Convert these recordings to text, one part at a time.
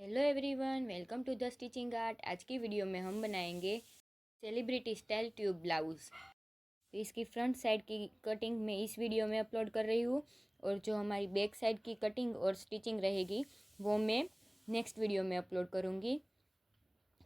Hello everyone, welcome to the stitching art. आज की video में हम बनाएंगे सेलिब्रिटी स्टाइल ट्यूब ब्लाउज़। तो इसकी फ्रंट साइड की कटिंग मैं इस वीडियो में अपलोड कर रही हूँ और जो हमारी बैक साइड की कटिंग और स्टिचिंग रहेगी वो मैं नेक्स्ट वीडियो में अपलोड करूँगी।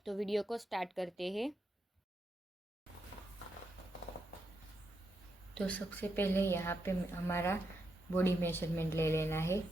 तो वीडियो को स्टार्ट करते हैं। तो सबसे पहले यहाँ पे हमारा बॉडी मेजरमेंट ले लेना है।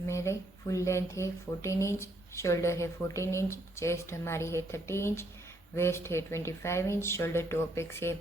मेरे फुल लेंथ है 14 इंच, शोल्डर है 14 इंच, चेस्ट हमारी है 30 इंच, वेस्ट है 25 इंच, शोल्डर टू अपेक्स है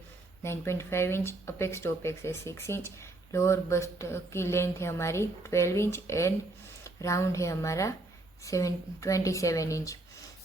9.5 इंच, अपेक्स टू अपेक्स है 6 इंच, लोअर बस्ट की लेंथ है हमारी 12 इंच एंड राउंड है हमारा 27 इंच।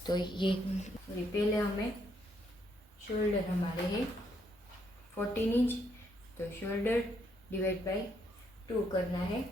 तो ये पहले हमें शोल्डर हमारे है 14 इंच, तो शोल्डर डिवाइड बाय 2 करना है।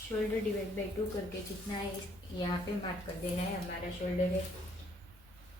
शोल्डर डिवाइड बाई 2 करके जितना है यहाँ पे मार्क कर देना है। हमारा शोल्डर है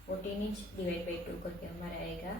14 इंच, डिवाइड बाई 2 करके हमारा आएगा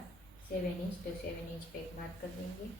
7 इंच, तो 7 इंच पे मार्क कर देंगे।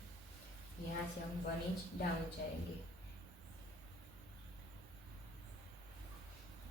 यहाँ से हम 1 इंच डाउन जाएंगे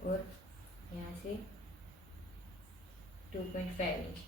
और यहाँ से 2.5 इंच,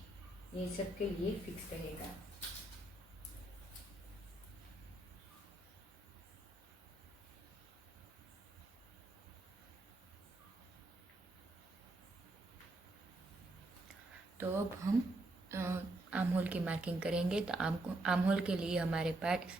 ये सब के लिए फिक्स रहेगा। तो अब हम आर्म होल की मार्किंग करेंगे। तो आर्म होल के लिए हमारे पास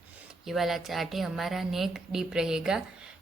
ये वाला चार्ट है। हमारा नेक डीप रहेगा,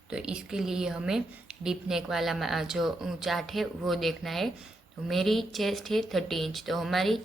तो इसके लिए हमें डीप नेक वाला जो चार्ट है वो देखना है। तो मेरी चेस्ट है 30 इंच, तो हमारी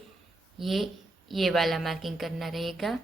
ये वाला मार्किंग करना रहेगा।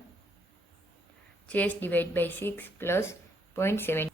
Chest divide by 6 plus 0.7।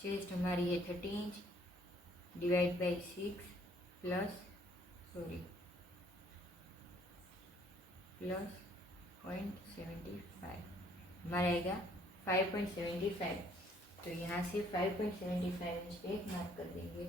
Chest हमारी है 30 inch, divide by 6 plus plus 0.75 हमारा आएगा 5.75। तो यहाँ से 5.75 इंच पे मार्क कर देंगे।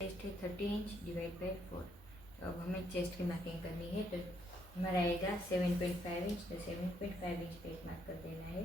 चेस्ट है 30 इंच, डिवाइड बाई 4। तो अब हमें चेस्ट की मार्किंग करनी है। तो हमारा आएगा 7.5 इंच, तो 7.5 इंच पे मार्क कर देना है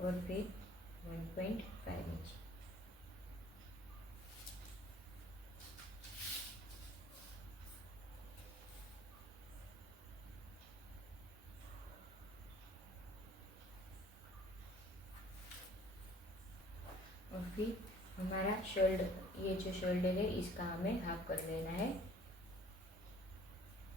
और फिर 1.5 इंच। और फिर हमारा शोल्डर, ये जो शोल्डर है इसका हमें हाफ कर लेना है।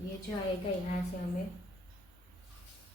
ये जो आएगा यहाँ से हमें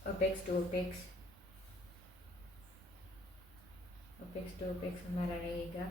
अपेक्स टू अपेक्स हमारा रहेगा।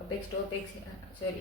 Apex to apex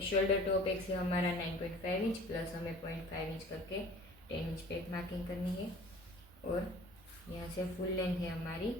shoulder to apex है हमारा 9.5 इंच, प्लस हमें 0.5 इंच करके 10 इंच पे मार्किंग करनी है। और यहाँ से फुल लेंथ है हमारी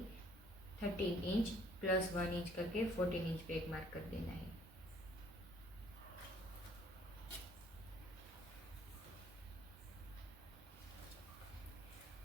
13 इंच, प्लस 1 इंच करके 14 इंच पे एक मार्क कर देना है।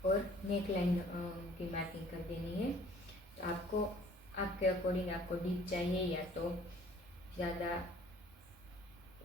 और नेक लाइन की मार्किंग कर देनी है। तो आपको आपके अकॉर्डिंग आपको डीप चाहिए या तो ज़्यादा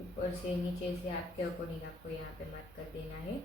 ऊपर से नीचे से, आपके अकॉर्डिंग आपको यहाँ पे मार्क कर देना है।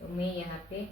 तो मैं यहाँ पे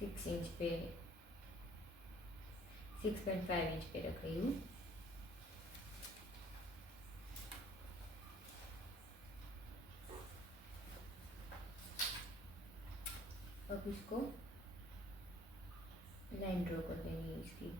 6 इंच पे 6.5 इंच पे रख रही हूँ। अब इसको लाइन ड्रॉ कर देनी है इसकी।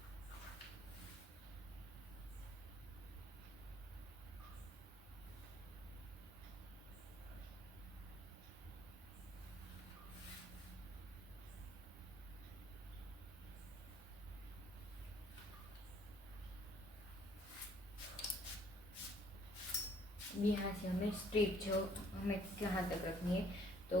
यहाँ से हमें स्ट्रिप जो हमें कहाँ तक रखनी है, तो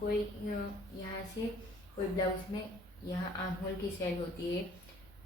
कोई यहाँ से कोई ब्लाउज में यहाँ आर्म होल की साइड होती है,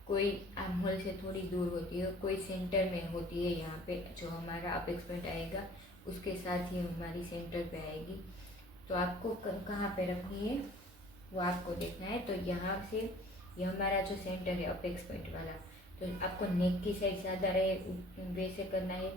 कोई आर्म होल से थोड़ी दूर होती है, कोई सेंटर में होती है। यहाँ पे जो हमारा अपेक्स पॉइंट आएगा उसके साथ ही हमारी सेंटर पे आएगी। तो आपको कहाँ पे रखनी है वो आपको देखना है। तो यहाँ से ये हमारा जो सेंटर है अपेक्स पॉइंट वाला, तो आपको नेक की साइड ज़्यादा रहे वैसे करना है,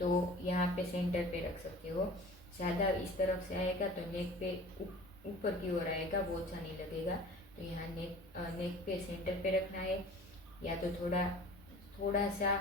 तो यहाँ पे सेंटर पे रख सकते हो। ज़्यादा इस तरफ से आएगा तो नेक पे ऊपर की ओर आएगा, वो अच्छा नहीं लगेगा। तो यहाँ नेक पे सेंटर पे रखना है, या तो थोड़ा सा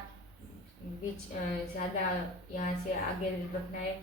बीच ज़्यादा यहाँ से आगे रखना है,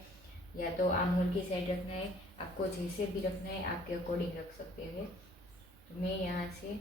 या तो आर्म होल की साइड रखना है। आपको जैसे भी रखना है आपके अकॉर्डिंग रख सकते हैं। तो मैं यहाँ से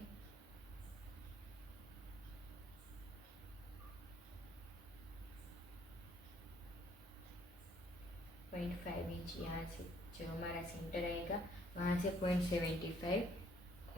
0.5 इंच यहाँ से जो हमारा सेंटर आएगा वहाँ से 0.75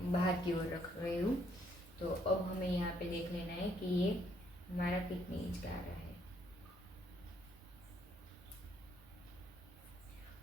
बाहर की ओर रख रही हूँ। तो अब हमें यहाँ पे देख लेना है कि ये हमारा कितने इंच का आ रहा है।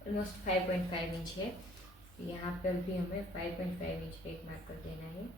ऑलमोस्ट 5.5 इंच है। यहाँ पर भी हमें 5.5 इंच पे एक मार्क कर देना है।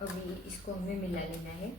अभी इसको हमें मिला लेना है।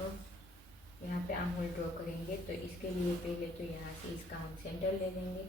और यहाँ पे आर्म होल ड्रॉ करेंगे, तो इसके लिए पहले तो यहाँ से इसका हम सेंटर ले लेंगे।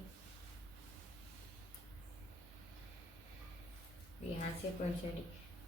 यहाँ से 0.70,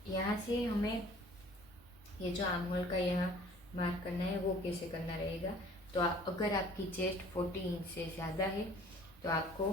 यहाँ से हमें ये जो आर्म होल का यहाँ मार्क करना है वो कैसे करना रहेगा। तो अगर आपकी चेस्ट 40 इंच से ज़्यादा है तो आपको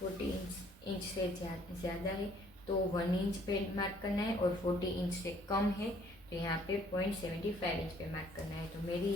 40 इंच से ज़्यादा है तो 1 इंच पे मार्क करना है, और 40 इंच से कम है तो यहाँ पे 0.75 इंच पे मार्क करना है। तो मेरी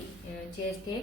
चेस्ट है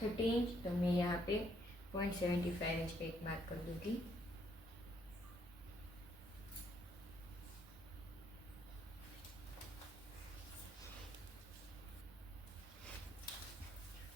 30 इंच, तो मैं यहाँ पे 0.75 इंच पे एक मार्क कर दूँगी।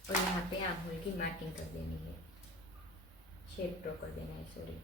और यहाँ पे आर्म होल की मार्किंग कर देनी है, शेप ड्रॉ कर देना है, सॉरी।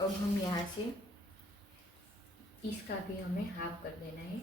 अब हम यहाँ से इसका भी हमें हाफ कर देना है।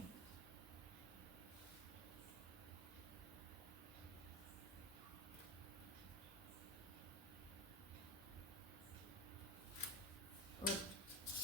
और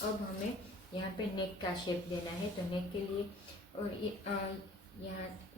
अब हमें यहाँ पे नेक का शेप देना है। तो नेक के लिए और ये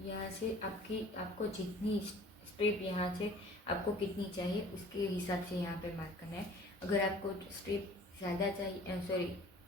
यहाँ से आपको जितनी स्ट्रिप यहाँ से आपको कितनी चाहिए उसके हिसाब से यहाँ पे मार्क करना है। अगर आपको स्ट्रिप ज़्यादा चाहिए, सॉरी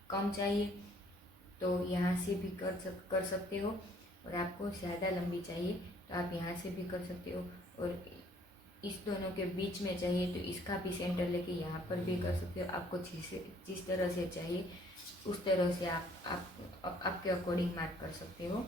कम चाहिए, तो यहाँ से भी कर सकते हो। और आपको ज़्यादा लंबी चाहिए तो आप यहाँ से भी कर सकते हो। और इस दोनों के बीच में चाहिए तो इसका भी सेंटर लेके यहाँ पर भी कर सकते हो। आपको जिस तरह से चाहिए उस तरह से आपके अकॉर्डिंग मार्क कर सकते हो।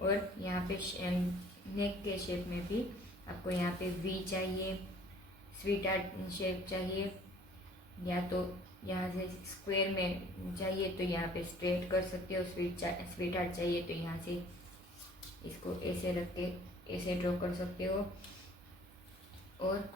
और यहाँ पे नेक के शेप में भी आपको यहाँ पे वी चाहिए, स्वीट हार्ट शेप चाहिए, या तो यहाँ से स्क्वायर में चाहिए तो यहाँ पे स्ट्रेट कर सकते हो। स्वीट हार्ट चाहिए तो यहाँ से इसको ऐसे रख के ऐसे ड्रॉ कर सकते हो। और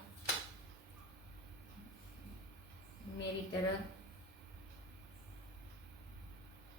मेरी तरह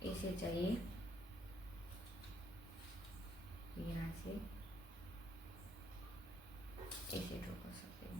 ऐसे चाहिए तो यहाँ से ऐसे ड्रॉ कर सकते हो।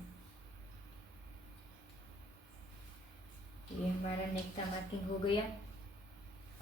ये हमारा नेक का मार्किंग हो गया।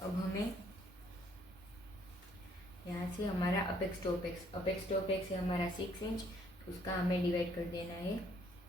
अब हमें यहाँ से हमारा अपेक्स टू अपेक्स है हमारा 6 इंच, उसका हमें डिवाइड कर देना है।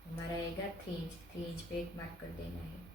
हमारा आएगा 3 इंच पे एक मार्क कर देना है।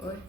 और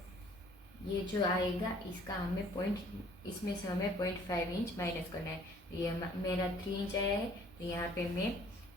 ये जो आएगा इसका हमें इसमें से हमें 0.5 इंच माइनस करना है। तो ये मेरा 3 इंच आया है, तो यहाँ पे मैं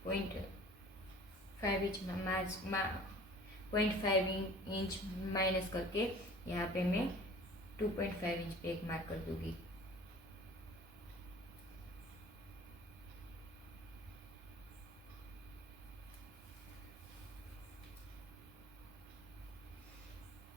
0.5 इंच 0.5 इंच माइनस करके यहाँ पे मैं 2.5 इंच पे एक मार्क कर दूंगी।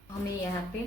हमें यहाँ पे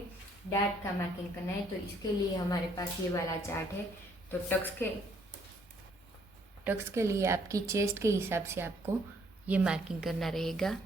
डार्ट का मार्किंग करना है, तो इसके लिए हमारे पास ये वाला चार्ट है। तो टक्स के लिए आपकी चेस्ट के हिसाब से आपको ये मार्किंग करना रहेगा।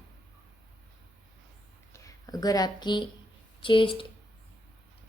अगर आपकी चेस्ट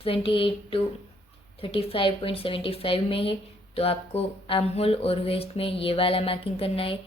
28 to 35.75 में है तो आपको आर्म होल और वेस्ट में ये वाला मार्किंग करना है।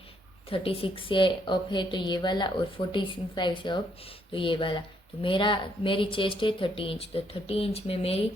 36 से अप है तो ये वाला, और 45 से अप तो ये वाला। तो मेरी चेस्ट है 30 इंच, तो 30 इंच में मेरी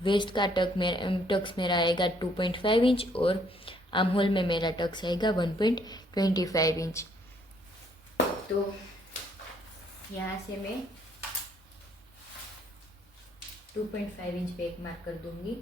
वेस्ट का टक्स मेरा आएगा 2.5 इंच, और आर्म होल में मेरा टक्स आएगा 1.25 इंच। तो यहाँ से मैं 2.5 इंच पे एक मार्क कर दूंगी।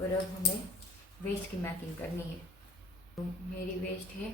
और अब हमें वेस्ट की मार्किंग करनी है। तो मेरी वेस्ट है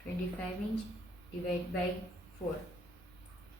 25 इंच डिवाइड बाई 4,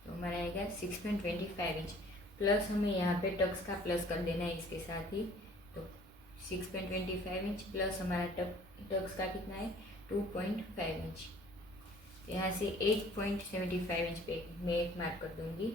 तो हमारा आएगा 6.25 इंच। प्लस हमें यहाँ पे टक्स का प्लस कर देना है इसके साथ ही। तो 6.25 इंच प्लस हमारा टक्स का कितना है 2.5 इंच। यहाँ से 8.75 इंच पे मैं एक मार्क कर दूंगी।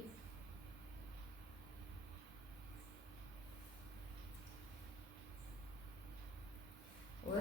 और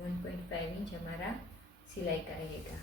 1.5 इंच हमारा सिलाई का रहेगा।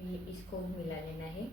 ये इसको मिला लेना है।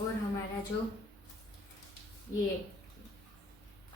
और हमारा जो ये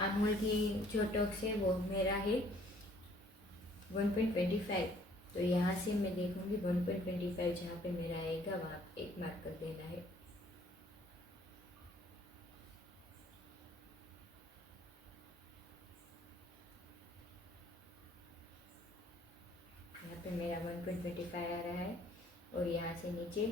आर्म होल की जो टक्स है वो मेरा है 1.25। तो यहाँ से मैं देखूंगी 1.25 जहाँ पे मेरा आएगा वहाँ एक मार्क कर देना है। यहाँ पे मेरा 1.25 आ रहा है, और यहाँ से नीचे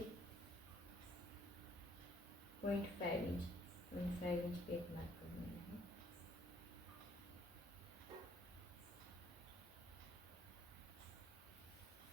0.5 इंच पे एक मार्क कर देना है।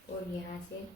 और यहाँ से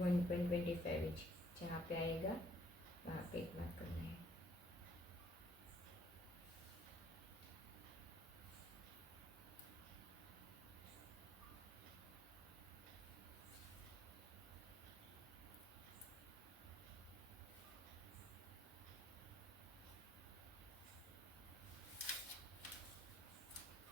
1.25 इंच जहाँ पे आएगा वहाँ पे एक मार्क करना है।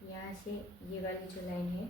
यहाँ से ये वाली जो लाइन है,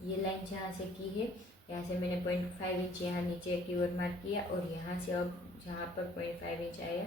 ये लाइन जहाँ से की है, यहाँ से मैंने 0.5 इंच यहाँ नीचे एक कीवर्ड मार्क किया, और यहाँ से अब जहाँ पर 0.5 इंच आया,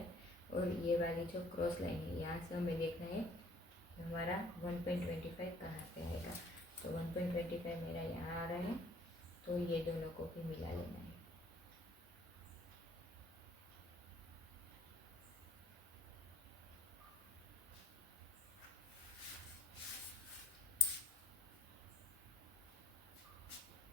और ये वाली जो क्रॉस लाइन है यहाँ से हमें देखना है हमारा 1.25 कहाँ पे आएगा। तो 1.25 मेरा यहाँ आ रहा है, तो ये दोनों को भी मिला लेना है।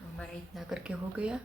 हमारा इतना करके हो गया।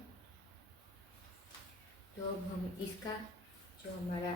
तो अब हम इसका जो हमारा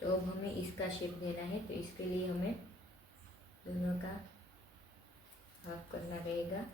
तो अब हमें इसका शेप देना है। तो इसके लिए हमें दोनों का हाफ करना रहेगा।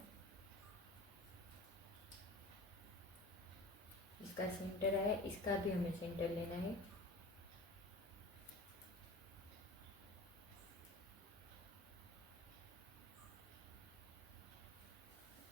इसका सेंटर आया, इसका भी हमें सेंटर लेना है।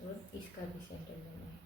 और इसका भी सेंटर लेना है।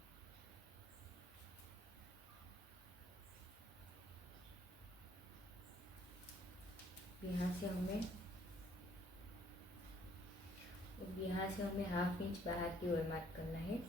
यहाँ से हमें हाफ इंच बाहर की ओर मार्क करना है।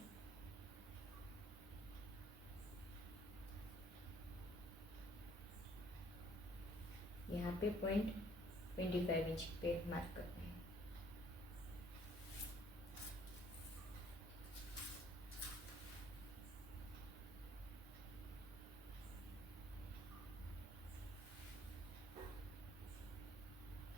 यहाँ पे 0.25 इंच पे मार्क करना है।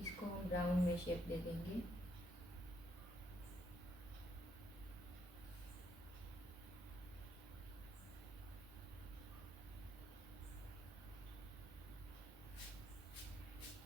इसको हम राउंड में शेप दे देंगे।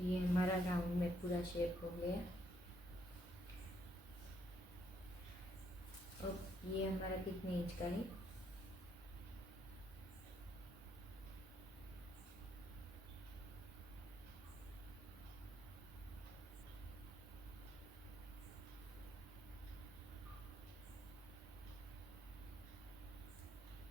ये हमारा राउंड में पूरा शेप हो गया। अब ये हमारा कितने इंच का है?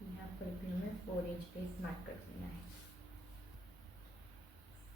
यहाँ पर भी हमें 4 इंच पे मार्क कर देना है।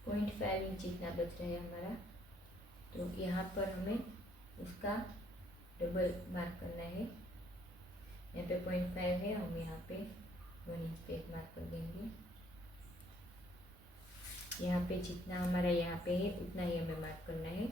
0.5 इंच इतना बच रहा है हमारा, तो यहाँ पर हमें उसका डबल मार्क करना है। यहाँ पे 0.5 है, हम यहाँ पे 1 इंच पे मार्क कर देंगे। यहाँ पे जितना हमारा यहाँ पे है उतना ही हमें मार्क करना है,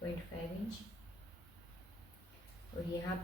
0.5 इंच। और यहाँ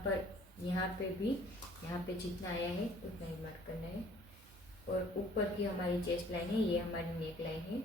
पे भी यहाँ पे जितना आया है उतना ही मार्क करना है। और ऊपर की हमारी चेस्ट लाइन है, ये हमारी नेक लाइन है,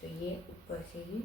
तो ये ऊपर से ही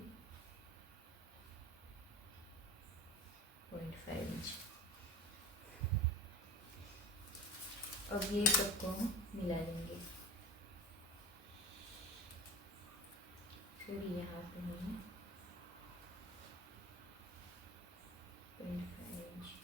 0.5 इंच। अब ये सबको हम मिला देंगे। सॉरी, यहाँ पे नहीं, 0.5 इंच।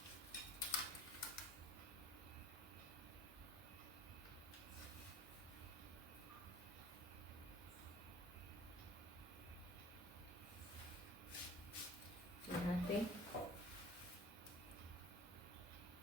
यहाँ पे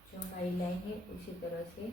जो हमारी लाइन है उसी तरह से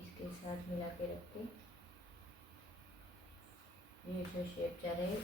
इसके साथ मिला के रख के ये जो शेप जा रहा है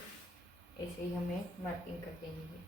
ऐसे ही हमें मार्किंग कर देनी है।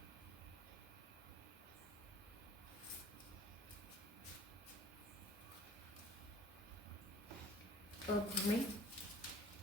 अब हमें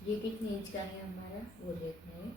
ये कितने इंच का है हमारा वो देखना है।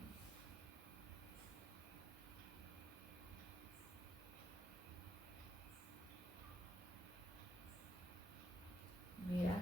मेरा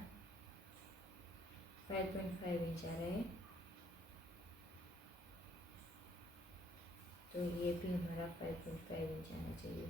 5.5 इंच आ रहा है, तो ये भी हमारा 5.5 इंच आना चाहिए।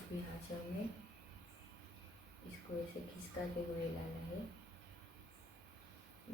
तो यहाँ से हमें इसको ऐसे खिसकाते हुए लाना है।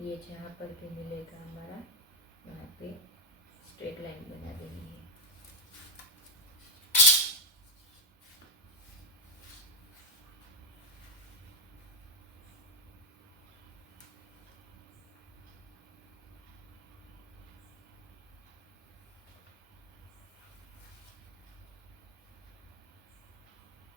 ये जहाँ पर भी मिलेगा हमारा वहाँ पे स्ट्रेट लाइन बना देनी है।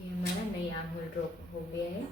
ये हमारा नई आर्म होल ड्रॉप हो गया है।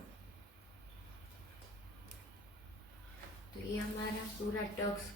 तो ये हमारा पूरा टक्स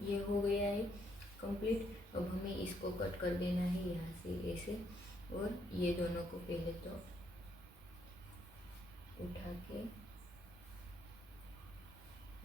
ये हो गया है कंप्लीट। अब हमें इसको कट कर देना है यहाँ से ऐसे, और ये दोनों को पहले तो उठा के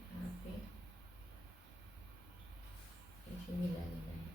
यहाँ पे ऐसे मिला लेना है।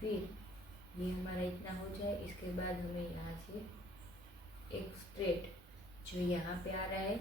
फिर ये हमारा इतना हो जाए, इसके बाद हमें यहाँ से एक स्ट्रेट जो यहाँ पे आ रहा है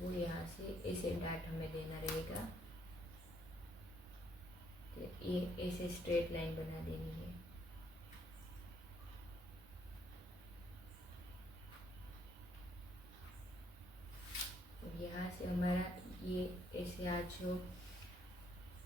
वो यहाँ से ऐसे डाट हमें देना रहेगा। तो ये ऐसे स्ट्रेट लाइन बना देनी है। और यहाँ से हमारा ये ऐसे आज जो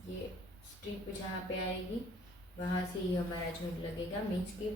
ये स्ट्रिप जहाँ पे आएगी वहाँ से ही हमारा झुंड लगेगा, मीन्स कि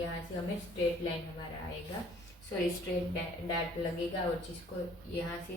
यहाँ से हमें स्ट्रेट लाइन हमारा आएगा, सॉरी स्ट्रेट डाट लगेगा। और जिसको यहाँ से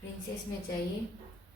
प्रिंसेस में चाहिए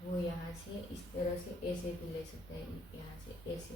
वो यहाँ से इस तरह से ऐसे भी ले सकता है, यहाँ से ऐसे।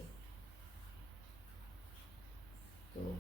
तो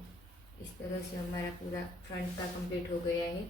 इस तरह से हमारा पूरा फ्रंट का कंप्लीट हो गया है।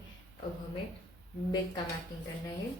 अब हमें बैक का मार्किंग करना है।